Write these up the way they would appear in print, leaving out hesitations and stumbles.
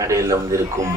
மேடையில் வந்திருக்கும்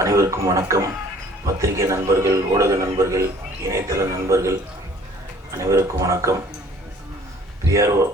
அனைவருக்கும் வணக்கம். பத்திரிகை நண்பர்கள், ஊடக நண்பர்கள், இணையதள நண்பர்கள் அனைவருக்கும் வணக்கம். PRO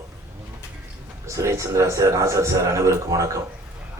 Suresh Chandra sir, Nassar sir அனைவருக்கும் வணக்கம்.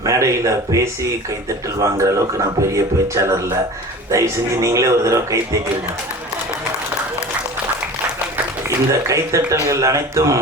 மேடையில் பேசி கைத்தட்டல் வாங்குற அளவுக்கு நான் பெரிய பேச்சாளர் இல்லை. தயவு செஞ்சு நீங்களே ஒரு தடவை கை தட்டிடுங்க. இந்த கைத்தட்டல்கள் அனைத்தும்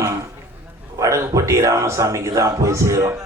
வடகுப்பட்டி ராமசாமிக்கு தான் போய் சேரும்.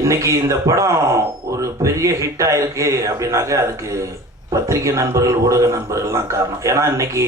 இன்றைக்கி இந்த படம் ஒரு பெரிய ஹிட்டாக இருக்குது அப்படின்னாக்க அதுக்கு பத்திரிகை நண்பர்கள், ஊடக நண்பர்கள் தான் காரணம். ஏன்னா இன்றைக்கி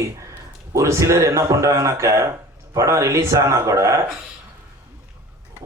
ஒரு சிலர் என்ன பண்ணுறாங்கனாக்கா, படம் ரிலீஸ் ஆனால் கூட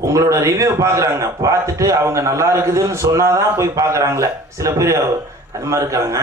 உங்களோட ரிவ்யூ பார்க்குறாங்க, பார்த்துட்டு அவங்க நல்லா இருக்குதுன்னு சொன்னால் தான் போய் பார்க்குறாங்களே. சில பேர் அது மாதிரி இருக்காங்க.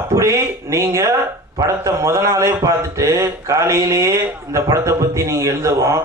அப்படி நீங்கள் படத்தை நாளே பார்த்துட்டு காலையிலேயே இந்த படத்தை பற்றி நீங்கள் எழுதவும்,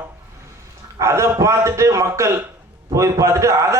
அதை பார்த்துட்டு மக்கள் போய் பார்த்துட்டு அதை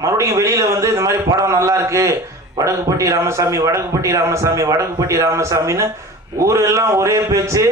மறுபடியும் வெளியில் வந்து இந்த மாதிரி படம் நல்லா இருக்குது, வடகுப்பட்டி ராமசாமி, வடகுப்பட்டி ராமசாமி, வடகுப்பட்டி ராமசாமின்னு ஊரெல்லாம் ஒரே பேச்சு,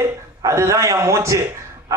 அதுதான் என் மூச்சு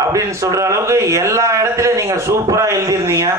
அப்படின்னு சொல்கிற அளவுக்கு எல்லா இடத்துலையும் நீங்கள் சூப்பராக எழுதியிருந்தீங்க.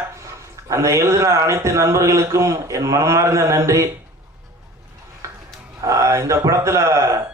அந்த எழுதின அனைத்து நண்பர்களுக்கும் என் மனமார்ந்த நன்றி. இந்த படத்தில்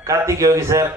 கார்த்திக் யோகி சார்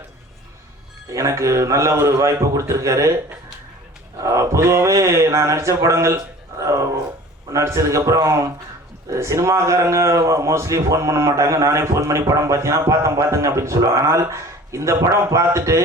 எனக்கு நல்ல ஒரு வாய்ப்பை கொடுத்துருக்காரு. பொதுவாகவே நான் நடித்த படங்கள் நடித்ததுக்கப்புறம் சினிமாக்காரங்க மோஸ்ட்லி ஃபோன் பண்ண மாட்டாங்க. நானே ஃபோன் பண்ணி படம் பார்த்துங்க அப்படின்னு சொல்லுவேன். ஆனால் இந்த படம் பார்த்துட்டு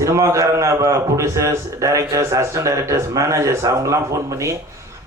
சினிமாக்காரங்க, producers, directors, assistant directors, managers அவங்கெல்லாம் ஃபோன் பண்ணி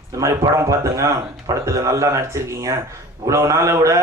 இந்த மாதிரி படம் பார்த்துங்க, படத்தில் நல்லா நடிச்சிருக்கீங்க, இவ்வளோ நாளை விட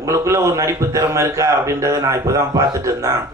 உங்களுக்குள்ளே ஒரு நடிப்பு திறமை இருக்கா அப்படின்றத நான் இப்போ தான் பார்த்துட்டு இருந்தேன்,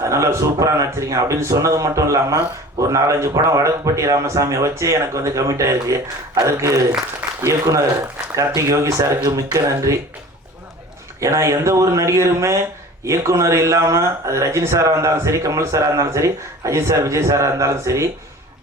அதனால் சூப்பராக நடிச்சிருக்கீங்க அப்படின்னு சொன்னது மட்டும் இல்லாமல் ஒரு 4-5 படம் வடகுப்பட்டி ராமசாமியை வச்சு எனக்கு வந்து கமிட் ஆகிருக்கு. அதற்கு இயக்குனர் கார்த்திக் யோகி சாருக்கு மிக்க நன்றி. ஏன்னா எந்த ஒரு நடிகருமே இயக்குனர் இல்லாமல், அது ரஜினி சாராக இருந்தாலும் சரி, கமல் சாராக இருந்தாலும் சரி, அஜித் சார், விஜய் சாராக இருந்தாலும் சரி,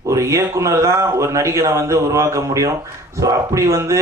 ஒரு இயக்குனர் தான் ஒரு நடிகனை வந்து உருவாக்க முடியும். ஸோ அப்படி வந்து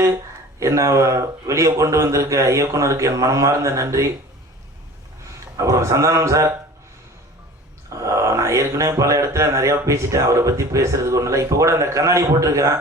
என்னை வெளியே கொண்டு வந்திருக்க இயக்குனருக்கு என் மனமார்ந்த நன்றி. அப்புறம் சந்தானம் சார், நான் ஏற்கனவே பல இடத்துல நிறையா பேசிட்டேன், அவரை பற்றி பேசுகிறதுக்கு ஒன்றும் இல்லை. இப்போ கூட அந்த கண்ணாடி போட்டிருக்கேன்,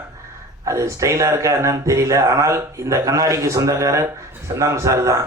அது ஸ்டைலாக இருக்கா என்னன்னு தெரியல, ஆனால் இந்த கண்ணாடிக்கு சொந்தக்காரர் சந்தானம் சார் தான்.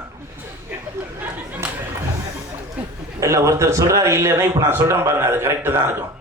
இல்லை, ஒருத்தர் சொல்கிறாரு இல்லைன்னா இப்போ நான் சொல்கிறேன் பாருங்கள், அது கரெக்டு தான் இருக்கும்.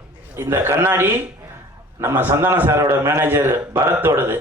இந்த கண்ணாடி நம்ம சந்தானம் சாரோட மேனேஜர் பரத்தோடது.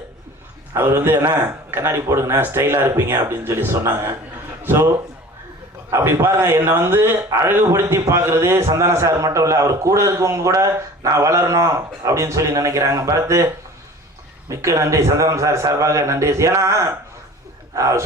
அவர் வந்து என்ன கண்ணாடி போடுங்கண்ணா, ஸ்டைலாக இருப்பீங்க அப்படின்னு சொல்லி சொன்னாங்க. ஸோ அப்படி பாருங்கள், என்னை வந்து அழகுபடுத்தி பார்க்குறது சந்தானம் சார் மட்டும் இல்லை, அவர் கூட இருக்கவங்க கூட நான் வளரணும் அப்படின்னு சொல்லி நினைக்கிறாங்க. பரத்து, மிக்க நன்றி. சந்தானம் சார் சார்பாக நன்றி. ஏன்னா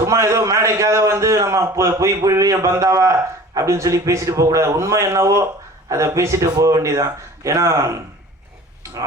சும்மா ஏதோ மேடைக்காக வந்து நம்ம பொய் பந்தாவா அப்படின்னு சொல்லி பேசிட்டு போகக்கூடாது. உண்மை என்னவோ அதை பேசிட்டு போக வேண்டியதான். ஏன்னா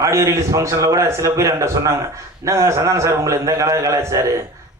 ஆடியோ ரிலீஸ் ஃபங்க்ஷனில் கூட சில பேர் என்கிட்ட சொன்னாங்க, என்னங்க சந்தானம் சார் உங்களை இந்த கலாச்சார் சார்,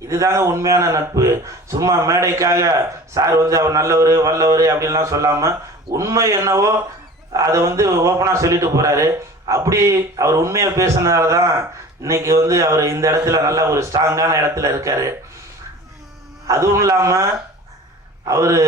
இதுதாங்க உண்மையான நட்பு. சும்மா மேடைக்காக சார் வந்து அவர் நல்லவர் வல்லவர் அப்படின்லாம் சொல்லாமல் உண்மை என்னவோ அதை வந்து ஓப்பனாக சொல்லிட்டு போகிறாரு. அப்படி அவர் உண்மையை பேசுனதால தான் இன்றைக்கி வந்து அவர் இந்த இடத்துல நல்ல ஒரு ஸ்ட்ராங்கான இடத்துல இருக்கார். அதுவும் இல்லாமல் அவர்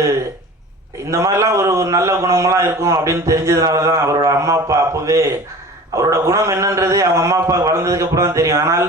இந்த மாதிரிலாம் ஒரு நல்ல குணமெல்லாம் இருக்கும் அப்படின்னு தெரிஞ்சதுனால தான் அவரோட அம்மா அப்பா அப்போவே அவரோட குணம் என்னன்றது அவங்க அம்மா அப்பா வளர்ந்ததுக்கப்புறம் தான் தெரியும். ஆனால்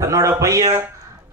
தன்னோட பையன்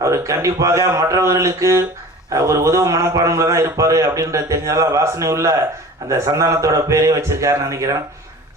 அவர் கண்டிப்பாக மற்றவர்களுக்கு ஒரு உதவும் மனப்பான்மையில் தான் இருப்பார் அப்படின்றது தெரிஞ்சாலும் வாசனை உள்ள அந்த சந்தானத்தோட பேரே வச்சிருக்காருன்னு நினைக்கிறேன்.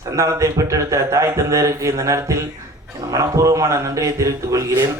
சந்தானத்தை பெற்றெடுத்த தாய் தந்தையருக்கு இந்த நேரத்தில் மனப்பூர்வமான நன்றியை தெரிவித்துக் கொள்கிறேன்.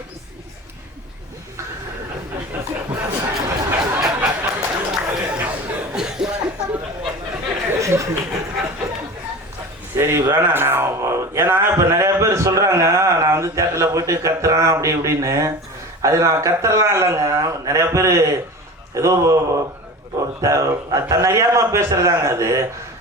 சரி வேணாம், நான் ஏன்னா இப்போ நிறையா பேர் சொல்கிறாங்க நான் வந்து தேட்டரில் போயிட்டு கத்துறேன் அப்படி இப்படின்னு. அது நான் கத்துறலாம் இல்லைங்க, நிறையா பேர் ஏதோ தன்னறியாமல் பேசுகிறதாங்க. அது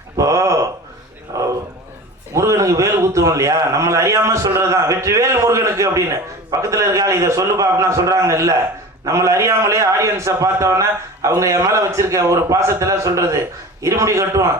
இப்போது முருகனுக்கு வேல் குத்துவோம் இல்லையா, நம்மளை அறியாமல் சொல்கிறது தான் வெற்றிவேல் முருகனுக்கு அப்படின்னு. பக்கத்தில் இருக்காள் இதை சொல்லுப்பா அப்படின்னா சொல்கிறாங்க. இல்லை, நம்மளை அறியாமலே ஆடியன்ஸை பார்த்தவொன்னே அவங்க என் மேலே வச்சுருக்க ஒரு பாசத்தில் சொல்கிறது இருமுடி கட்டுவான்.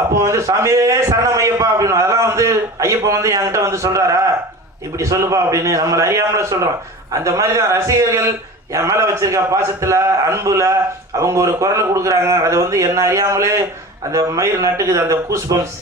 அப்போ வந்து சாமியே சரணம் ஐயப்பா அப்படின்னு, அதெல்லாம் வந்து ஐயப்பா வந்து என்கிட்ட வந்து சொல்கிறாரா இப்படி சொல்லுப்பா அப்படின்னு நம்மளை அறியாமலே சொல்கிறோம். அந்த மாதிரி தான் ரசிகர்கள் என் மேலே வச்சுருக்க பாசத்தில், அன்புல அவங்க ஒரு குரலை கொடுக்குறாங்க. அதை வந்து என்ன அறியாமலே அந்த மயிர் நட்டுக்குது, அந்த கூஸ் பம்ப்ஸ்,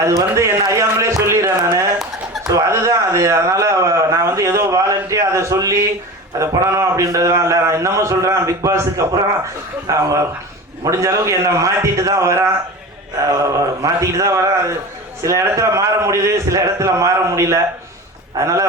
அது வந்து என்ன அறியாமலே சொல்லிடுறேன் நான். ஸோ ஸோ அதுதான் அது. அதனால் நான் வந்து ஏதோ வாலண்டியாக அதை சொல்லி அதை பண்ணணும் அப்படின்றதுலாம் இல்லை. நான் இன்னமும் சொல்கிறேன், பிக் பாஸுக்கு அப்புறம் நான் முடிஞ்ச அளவுக்கு என்னை மாற்றிக்கிட்டு தான் வரேன். அது சில இடத்துல மாற முடியுது, சில இடத்துல மாற முடியல. அதனால்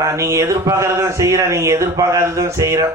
நான் நீங்கள் எதிர்பார்க்கறதும் செய்கிறேன், நீங்கள் எதிர்பார்க்காததும் செய்கிறேன்.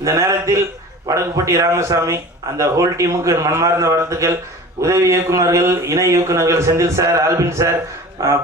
இந்த நேரத்தில் வடக்குப்பட்டி ராமசாமி அந்த ஹோல் டீமுக்கு மனமார்ந்த வாழ்த்துக்கள். உதவி இயக்குநர்கள், இணை இயக்குநர்கள் Senthil sir, Albin sir,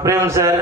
Prem sir,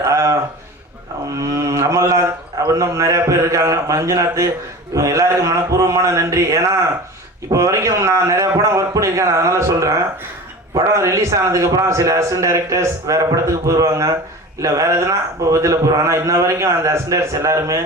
Amalnath, இன்னும் நிறையா பேர் இருக்காங்க, மஞ்சுநாத், இவங்க எல்லாருக்கும் மனப்பூர்வமான நன்றி. ஏன்னா இப்போ வரைக்கும் நான் நிறையா படம் ஒர்க் பண்ணியிருக்கேன், அதனால் சொல்கிறேன். படம் ரிலீஸ் ஆனதுக்கப்புறம் சில அசிஸ்டன்ட் டைரக்டர்ஸ் வேறு படத்துக்கு போயிடுவாங்க, இல்லை வேறு எதுனா இப்போ இதில் போயிடுவாங்க. ஆனால் இன்ன வரைக்கும் அந்த அசிஸ்டன்ட்ஸ் எல்லாருமே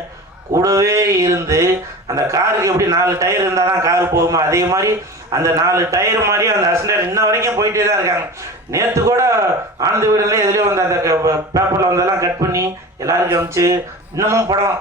கூடவே இருந்து அந்த காருக்கு எப்படி 4 டயர் இருந்தால் தான் கார் போகுமா, அதே மாதிரி அந்த 4 டயர் மாதிரி அந்த அசிஸ்டன்ட் இன்ன வரைக்கும் போயிட்டே தான் இருக்காங்க. நேற்று கூட ஆனந்த வீடுலேயே எதுலேயோ வந்து அந்த பேப்பரில் வந்தெல்லாம் கட் பண்ணி எல்லாருக்கும் அனுப்பிச்சு, இன்னமும் படம்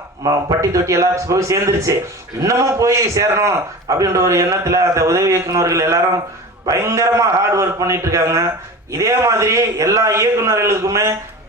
பட்டி தொட்டி எல்லாருக்கும் போய் சேர்ந்துருச்சு, இன்னமும் போய் சேரணும் அப்படின்ற ஒரு எண்ணத்தில் அந்த உதவி இயக்குநர்கள் எல்லாரும் பயங்கரமாக ஹார்ட் ஒர்க் பண்ணிட்டு இருக்காங்க. இதே மாதிரி எல்லா இயக்குநர்களுக்குமே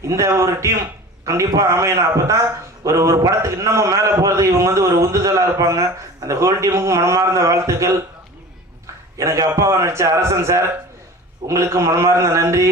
இந்த ஒரு டீம் கண்டிப்பாக அமையணும். அப்போ தான் ஒரு படத்துக்கு இன்னமும் மேலே போகிறது இவங்க வந்து ஒரு உந்துதலாக இருப்பாங்க. அந்த ஹோல் டீமுக்கும் மனமார்ந்த வாழ்த்துக்கள். எனக்கு அப்பாவை நடித்த அரசன் சார், உங்களுக்கும் மனமார்ந்த நன்றி.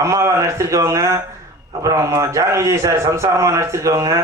அம்மாவாக நடிச்சிருக்கவங்க, அப்புறம் ஜான் விஜய் சார் சம்சாரமாக நடிச்சிருக்கவங்க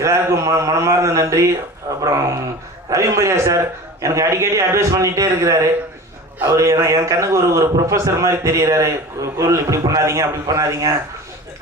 எல்லாருக்கும் மனமார்ந்த நன்றி. அப்புறம் ரவிமரியா சார் எனக்கு அடிக்கடி அட்வைஸ் பண்ணிகிட்டே இருக்கிறாரு. அவர் என் கண்ணுக்கு ஒரு ப்ரொஃபஸர் மாதிரி தெரிகிறாரு. குரல் இப்படி பண்ணாதீங்க, அப்படி பண்ணாதீங்க,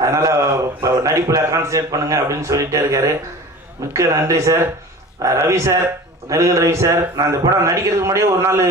அதனால் நடிப்பில் கான்சன்ட்ரேட் பண்ணுங்க அப்படின்னு சொல்லிகிட்டே இருக்காரு. மிக்க நன்றி சார். ரவி சார், நெருகல் ரவி சார், நான் இந்த படம் நடிக்கிறதுக்கு முன்னாடியே ஒரு நாள்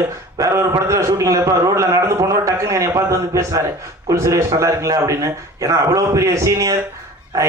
வேற ஒரு படத்தில் ஷூட்டிங்கில் இருப்பா, ரோட்டில் நடந்து போனோம், டக்குன்னு என்னை பார்த்து வந்து பேசினார், குல் சுரேஷ் நல்லா இருக்கீங்களா அப்படின்னு. ஏன்னா அவ்வளோ பெரிய சீனியர்,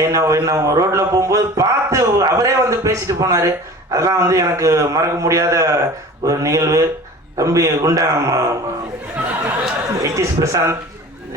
என்ன ரோட்டில் போகும்போது பார்த்து அவரே வந்து பேசிட்டு போனார். அதெல்லாம் வந்து எனக்கு மறக்க முடியாத ஒரு நிகழ்வு. தம்பி குண்டா நிதிஷ் பிரசாந்த்,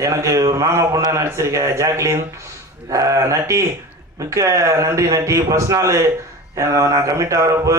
எனக்கு மாமா பொண்ணா நடிச்சிருக்க ஜாக்லின், நட்டி, மிக்க நன்றி நட்டி. ஃபர்ஸ்ட் நாள் நான் கமிட் ஆகிறப்போ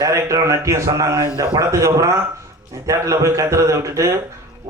டைரக்டரும் நட்டியும் சொன்னாங்க, இந்த படத்துக்கு அப்புறம் தியேட்டரில் போய் கத்துறதை விட்டுட்டு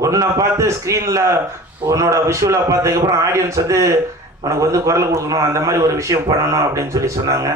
உன்னை பார்த்து ஸ்க்ரீனில் உன்னோட விஷுவலை பார்த்ததுக்கப்புறம் ஆடியன்ஸ் வந்து உனக்கு வந்து குரல் கொடுக்கணும், அந்த மாதிரி ஒரு விஷயம் பண்ணணும் அப்படின்னு சொல்லி சொன்னாங்க.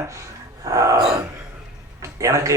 எனக்கு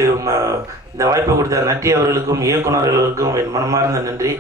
இந்த வாய்ப்பை கொடுத்த நட்டி அவர்களுக்கும் இயக்குநர்களுக்கும் என் மனமார்ந்த நன்றி.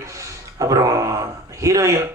அப்புறம் ஹீரோயின்,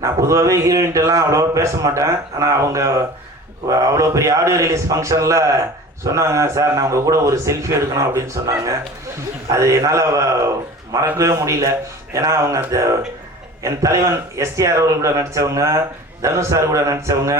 நான் பொதுவாகவே ஹீரோயின்ட்டெல்லாம் அவ்வளோவா பேச மாட்டேன். ஆனால் அவங்க அவ்வளோ பெரிய ஆடியோ ரிலீஸ் ஃபங்க்ஷனில் சொன்னாங்க, சார் நான் உங்கள் கூட ஒரு செல்ஃபி எடுக்கணும் அப்படின்னு சொன்னாங்க. அது என்னால் மறக்கவே முடியல. ஏன்னா அவங்க அந்த என் தலைவன் எஸ்டிஆர் அவர்கள் கூட நடித்தவங்க, தனுஷ் சார் கூட நடித்தவங்க,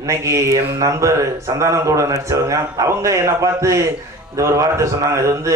இன்னைக்கு என் நண்பர் சந்தானம் கூட நடித்தவங்க, அவங்க என்னை பார்த்து இந்த ஒரு வார்த்தை சொன்னாங்க. இது வந்து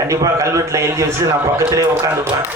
கண்டிப்பாக கல்வெட்டில் எழுதி வச்சு நான் பக்கத்துலேயே உட்காந்துப்பேன்.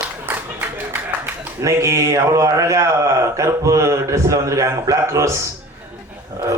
இன்னைக்கு அவ்வளோ அழகாக கருப்பு ட்ரெஸ்ஸில் வந்திருக்காங்க, பிளாக் ரோஸ்.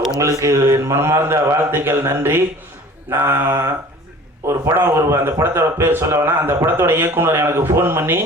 உங்களுக்கு என் மனமார்ந்த வாழ்த்துக்கள், நன்றி. நான் ஒரு படம் அந்த படத்தோட பேர் சொல்ல வேணாம், அந்த படத்தோட இயக்குனர் எனக்கு ஃபோன் பண்ணி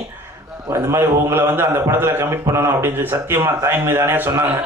இந்த மாதிரி உங்களை வந்து அந்த படத்தில் கமிட் பண்ணணும் அப்படின்னு சொல்லி சத்தியமாக தாயின் மீதானே சொன்னாங்க.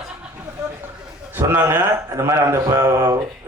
இந்த மாதிரி அந்த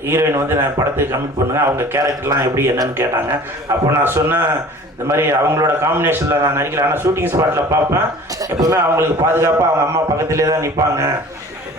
ஹீரோயின் வந்து நான் படத்துக்கு கமிட் பண்ணுங்க, அவங்க கேரக்டர்லாம் எப்படி என்னன்னு கேட்டாங்க. அப்போ நான் சொன்னேன், இந்த மாதிரி அவங்களோட காம்பினேஷனில் நான் நடிக்கல, ஆனால் ஷூட்டிங் ஸ்பாட்டில் பார்ப்பேன், எப்போவுமே அவங்களுக்கு பாதுகாப்பாக அவங்க அம்மா பக்கத்துலேயே தான் நிற்பாங்க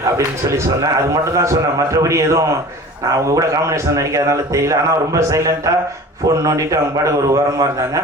அப்படின்னு சொல்லி சொன்னேன். அது மட்டும் தான் சொன்னேன், மற்றபடி எதுவும் நான் அவங்க கூட காம்பினேஷன் நடிக்காதனால தெரியல. ஆனால் ரொம்ப சைலண்ட்டாக ஃபோன் நோண்டிட்டு அவங்க பாட்டுக்கு ஒரு ஓரமாக இருந்தாங்க.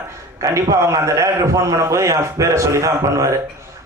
கண்டிப்பாக அவங்க அந்த டேரக்டர் ஃபோன் பண்ணும்போது என் பேரை சொல்லி தான் பண்ணுவார்.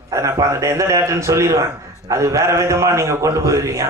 அதை நான் இப்போ அந்த எந்த டேரக்டர்னு சொல்லிடுவேன், அது வேறு விதமாக நீங்கள் கொண்டு போயிடுவீங்க.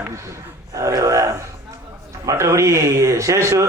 மற்றபடி சேஷு,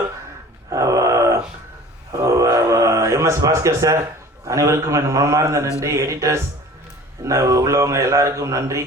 எம்எஸ் பாஸ்கர் சார், அனைவருக்கும் என் மனமார்ந்த நன்றி. எடிட்டர்ஸ் இன்னும் உள்ளவங்க எல்லாருக்கும் நன்றி.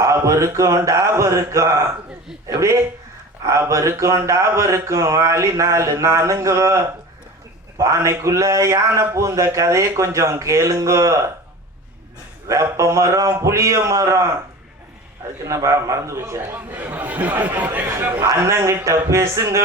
ஆபருக்கும் டாபருக்கும் எப்படி ஆபருக்கும் டாபருக்கும் வாலி 4 நானுங்கோ, பானைக்குள்ள யானை பூந்த கதையை கொஞ்சம் கேளுங்கோ, வேப்ப மரம் புளிய மரம், அதுக்கு என்னப்பா மறந்து போச்சா, அண்ணங்கிட்ட பேசுங்க,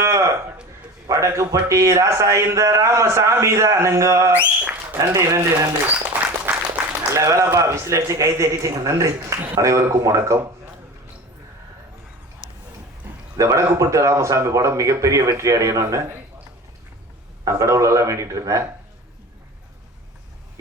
வடக்குப்பட்டி ராசா இந்த ராமசாமி தானுங்க. நன்றி நன்றி நன்றி. நல்ல வேலைப்பா, விசில் அடிச்சு கை தட்டிட்டீங்க, நன்றி. அனைவருக்கும் வணக்கம். இந்த வடக்குப்பட்டு ராமசாமி படம் மிகப்பெரிய வெற்றி அடையணும்னு நான் கடவுளெல்லாம் வேண்டிட்டு இருந்தேன்.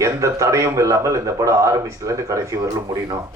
எந்த தடையும் இல்லாமல் இந்த படம் ஆரம்பிச்சதுலேருந்து கடைசி வரலும் முடியணும்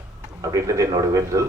அப்படின்றது என்னோட வேண்டுதல்.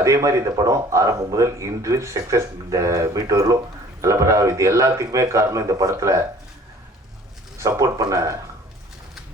அதே மாதிரி இந்த படம் ஆரம்பம் முதல் இன்று சக்ஸஸ் இந்த மீட் வரலும் நல்ல பரவாயில்ல. இது எல்லாத்துக்குமே காரணம் இந்த படத்தில் சப்போர்ட் பண்ண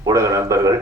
ஊடக நண்பர்கள்.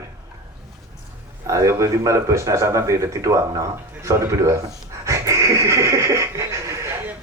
அது இது மேலே பேசினா சந்தானத்திட்ட திட்டு வாங்கினா சொதப்பிடுவாங்க.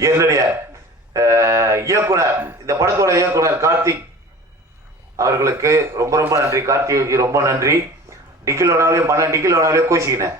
என்னுடைய இயக்குனர், இந்த படத்தோட இயக்குனர் கார்த்திக் அவர்களுக்கு ரொம்ப ரொம்ப நன்றி. கார்த்திக்கு ரொம்ப நன்றி. டிக்கிலோனாவே டிக்கிலோனாவே கோச்சிக்கினேன்.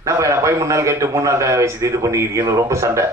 என்ன நான் 13 நாள் கேட்டு 3 நாள் தான் வச்சு இது பண்ணிக்கிறீங்கன்னு ரொம்ப சண்டை.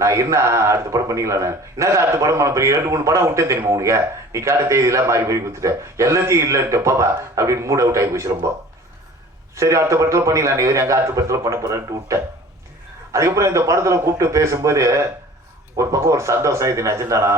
நான் என்ன அடுத்த படம் பண்ணிக்கலாம். நான் என்னதான் அடுத்த படம் பண்ண போறீங்க? 2-3 படம் விட்டே தெரியுமா உனக்கு? நீ கேட்ட தேதியெல்லாம் மாறி மாறி கொடுத்துட்டேன், எல்லாத்தையும் இல்லைன்ட்டு பாப்பா அப்படின்னு மூட் அவுட் ஆகி போச்சு ரொம்ப. சரி அடுத்த படத்தில் பண்ணிக்கலாம், நீ எங்கே அடுத்த படத்தில் பண்ண போறேன்ட்டு விட்டேன். அதுக்கப்புறம் இந்த படத்தில் கூப்பிட்டு பேசும்போது ஒரு பக்கம் ஒரு சந்தோஷம். இது நிஜம்தானா?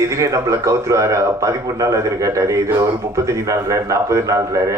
எதிரே நம்மளை கவுத்துருவாரு. 13 நாள் அதில் கேட்டார். இது ஒரு 35 நாள்றாரு, 40 நாள்றாரு.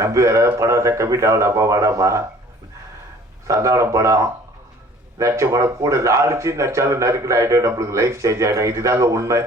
நம்பி வேற படம் தான் கம்மிட் ஆகலாமா வேணாமா? சந்தானம் படம் நடிச்ச படம் கூட ஆடிச்சு நடிச்சாலும் நறுக்கில் ஆகிடும், நம்மளுக்கு லைஃப் சேஞ்ச் ஆகிடும். இதுதாங்க உண்மை.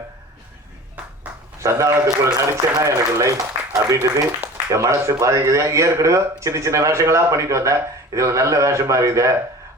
சந்தானத்துக்குள்ள நடிச்சேன்னா எனக்கு லைஃப் அப்படின்றது என் மனசு பாதிக்குது. ஏற்கனவே சின்ன சின்ன வேஷங்களாக பண்ணிட்டு வந்தேன், இது ஒரு நல்ல வேஷமாக இருக்குது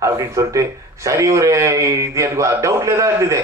அப்படின்னு சொல்லிட்டு சரி ஒரு இது எனக்கு டவுட்ல தான் இருந்தது.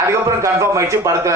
அதுக்கப்புறம் கன்ஃபார்ம் ஆயிடுச்சு. படத்தை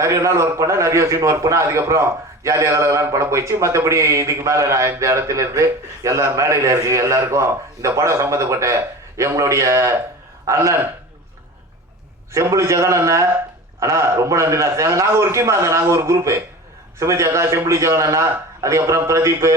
நிறைய நாள் ஒர்க் பண்ணேன், நிறைய சீன் ஒர்க் பண்ணேன். அதுக்கப்புறம் ஜாலியாக கலகலான்னு படம் போயிடுச்சு. மற்றபடி இதுக்கு மேலே நான் இந்த இடத்துல இருந்து எல்லா மேடையில் இருக்கு எல்லாருக்கும் இந்த படம் சம்மந்தப்பட்ட எங்களுடைய அண்ணன் செம்பிளி ஜெகன் அண்ணன் அண்ணா ரொம்ப நன்றி. நாங்கள் ஒரு டீமாக இருந்தோம், நாங்கள் ஒரு குரூப்பு. சுமதி அக்கா, செம்பிளி ஜெகன் அண்ணா, அதுக்கப்புறம் பிரதீப்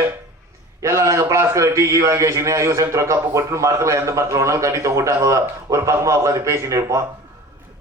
எல்லாம் நாங்கள் பிளாஸ்டிக் டீ வாங்கி வச்சுக்கினேன். யூசன் கப்பு கொட்டு மரத்தில் எந்த மரத்தில் வேணாலும் கட்டி தொங்கிட்டு அங்கே ஒரு பக்கமாக உட்காந்து பேசின்னு இருப்போம்.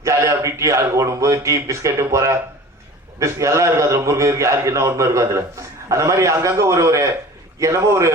ஜாலியாக அப்படி டீ ஆளுக்கு ஓடும்போது டீ பிஸ்கெட்டு போகிற எல்லாம் இருக்கும். அதில் முருகு இருக்குது, யாருக்கு என்ன உண்மை இருக்கும் அதில். அந்த மாதிரி அங்கங்கே ஒரு ஒரு என்னமோ ஒரு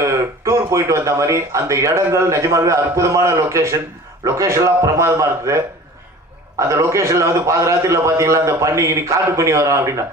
டூர் போயிட்டு வந்த மாதிரி அந்த இடங்கள் நிஜமாகவே அற்புதமான லொக்கேஷன்லாம் பிரமாதமாக இருக்குது. அந்த லொக்கேஷனில் வந்து பாதராத்திரியில் பார்த்தீங்களா அந்த பண்ணி இனி காட்டு பண்ணி வரோம் அப்படின்னா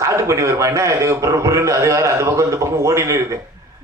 காட்டு பண்ணி வருமா என்ன இது புருன்னு அது வேறு அந்த பக்கம் இந்த பக்கம் ஓடினு இருக்குது.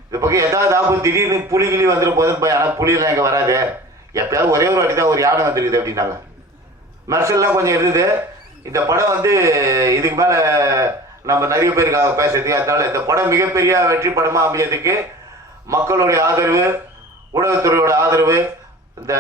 இந்த பக்கம் ஏதாவது ஆகும் திடீர்னு புலிகிளி வந்துடும் போதும் போய். ஆனால் புலியெல்லாம் இங்கே வராது, எப்பயாவது ஒரே ஒரு வாட்டி தான் ஒரு யானை வந்துருக்குது அப்படின்னாங்க. மெர்சல்லாம் கொஞ்சம் இருந்தது. இந்த படம் வந்து இதுக்கு மேலே நம்ம நிறைய பேருக்காக பேசுறதுக்கு, அதனால இந்த படம் மிகப்பெரிய வெற்றி படமாக அமைஞ்சதுக்கு மக்களுடைய ஆதரவு, ஊடகத்துறையோட ஆதரவு, இந்த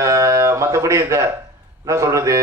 மற்றபடி இந்த என்ன சொல்கிறது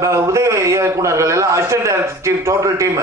இந்த உதவி இயக்குனர்கள் எல்லாம் அசிஸ்டன்ட் டீம் டோட்டல் டீம்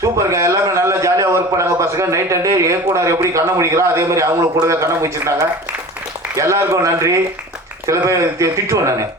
சூப்பருங்க. எல்லாமே நல்லா ஜாலியாக ஒர்க் பண்ணாங்க பசங்க. நைட் அண்ட் டே இயக்குனர் எப்படி கண்ணை முடிக்கிறான் அதே மாதிரி அவங்களும் கூடவே கண்ணை முடிச்சிருந்தாங்க. எல்லாருக்கும் நன்றி. சில பேர் திட்டுவேன் நான்,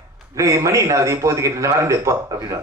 மணி நான் அது இப்போதைக்கு நான் வர முடியாது போ அப்படின்னா.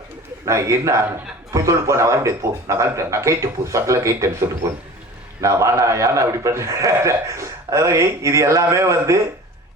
நான் என்ன போய் சொல்லு போ, நான் வர முடியாது போ, நான் கிளம்பிட்டேன், நான் கேட்டேன் போ, சட்டில் கேட்டேன்னு சொல்லிட்டு போய் நான் வானா யானை அப்படி பண்ணேன். அது மாதிரி இது எல்லாமே வந்து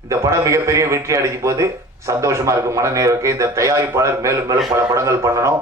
இந்த படம் மிகப்பெரிய வெற்றி அடைக்கும் போது சந்தோஷமாக இருக்கும், மனநேரம் இருக்குது. இந்த தயாரிப்பாளர் மேலும் மேலும் பல படங்கள் பண்ணணும்,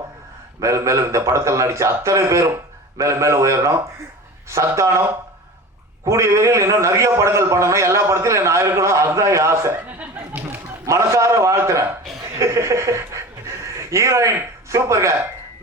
மேலும் மேலும் இந்த படத்தில் நடித்த அத்தனை பேரும் மேலும் மேலும் உயரணும். சந்தானம் கூடிய வரையில் இன்னும் நிறைய படங்கள் பண்ணணும், எல்லா படத்திலும் நான் இருக்கணும், அதுதான் என் ஆசை. மனசார வாழ்த்துறேன். ஹீரோயின் சூப்பருங்க.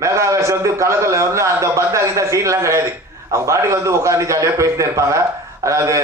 மேகாவேஷ் வந்து கலக்கல்ல வந்து அந்த பந்தாகிந்த சீன்லாம் கிடையாது. அவங்க பாட்டுக்கு வந்து உட்காந்து ஜாலியாக பேசிட்டு இருப்பாங்க. அதாவது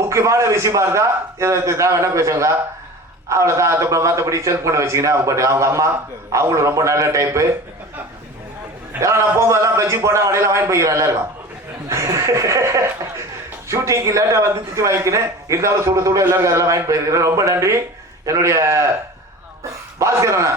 முக்கியமான விஷயமா இருந்தால் தான் வேணா பேசுவாங்க, அவ்வளோதான். அது மற்றபடி செல்ஃபோனை வச்சுக்கினேன் அவங்க பாட்டு. அவங்க அம்மா அவங்களும் ரொம்ப நல்ல டைப்பு. ஏன்னா நான் போகும்போதெல்லாம் பஜ்ஜி போனால் அவனையெல்லாம் வாங்கி போய்க்கிறேன் எல்லாருக்கும். ஷூட்டிங்க்கு இல்லாட்டா வந்து திச்சு வாங்கிக்கினேன், இருந்தாலும் சுட சுட எல்லாருக்கும் அதெல்லாம் வாங்கி போயிருக்கிறேன். ரொம்ப நன்றி. என்னுடைய பாஸ்கரண்ணா,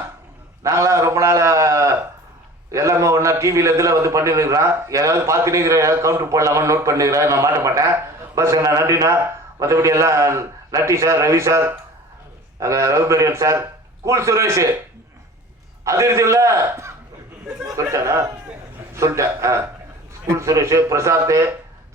நாங்களாம் ரொம்ப நாள் எல்லாமே ஒன்றா டிவியில் இதில் வந்து பண்ணிருக்கிறோம். யாராவது பார்த்துன்னுக்கிற யாராவது கவுண்டர் போடலாமான்னு நோட் பண்ணிக்கிறேன், நான் மாட்ட மாட்டேன். பாஸ்கரண்ணா நன்றிண்ணா. மற்றபடி எல்லாம் நட்டி சார், ரவி சார், ரவிபரியன் சார், கூல் சுரேஷ் அதிர்ச்சி இல்லை சொல்லிட்டேண்ணா சொல்லிட்டேன். கூல் சுரேஷ், பிரசாந்த்,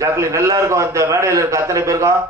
ஜாக்லின் எல்லாருக்கும் இந்த மேடையில் இருக்க அத்தனை பேருக்கும்,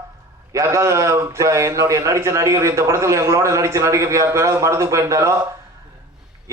யாருக்காவது என்னுடைய நடித்த நடிகர் இந்த படத்தில் எங்களோட நடித்த நடிகர் யாருக்காவது மறந்து போயிருந்தாலும்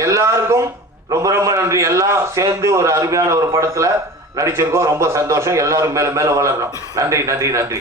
எல்லாருக்கும் ரொம்ப ரொம்ப நன்றி. எல்லாம் சேர்ந்து ஒரு அருமையான ஒரு படத்தில் நடிச்சிருக்கோம். ரொம்ப சந்தோஷம். எல்லாரும் மேலும் மேலும் வளரணும். நன்றி நன்றி நன்றி.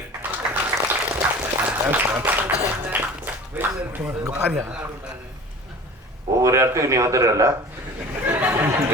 ஒவ்வொரு இடத்துக்கு நீ வந்துடுறல,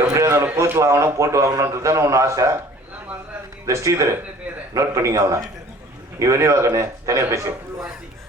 எப்படியா நான் கோச்சு வாங்கணும் போட்டு வாங்கணுன்றது தானே ஒன்று ஆசை. இந்த ஸ்ரீதர் நோட் பண்ணிங்க, அவனை நீ வெளியே வாங்கண்ணே தனியாக பேசு.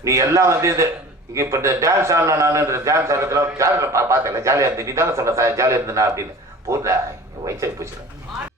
நீ எல்லாம் வந்து இது இங்கே இப்போ இந்த டான்ஸ் ஆடினா நான் இந்த டான்ஸ் ஆடுறதுல ஜாலியில் பார்த்தேன் ஜாலியாக இருந்து நீ தானே சொல்ல ஜாலியாக இருந்தேனா அப்படின்னு போதா வயசாகி போச்சு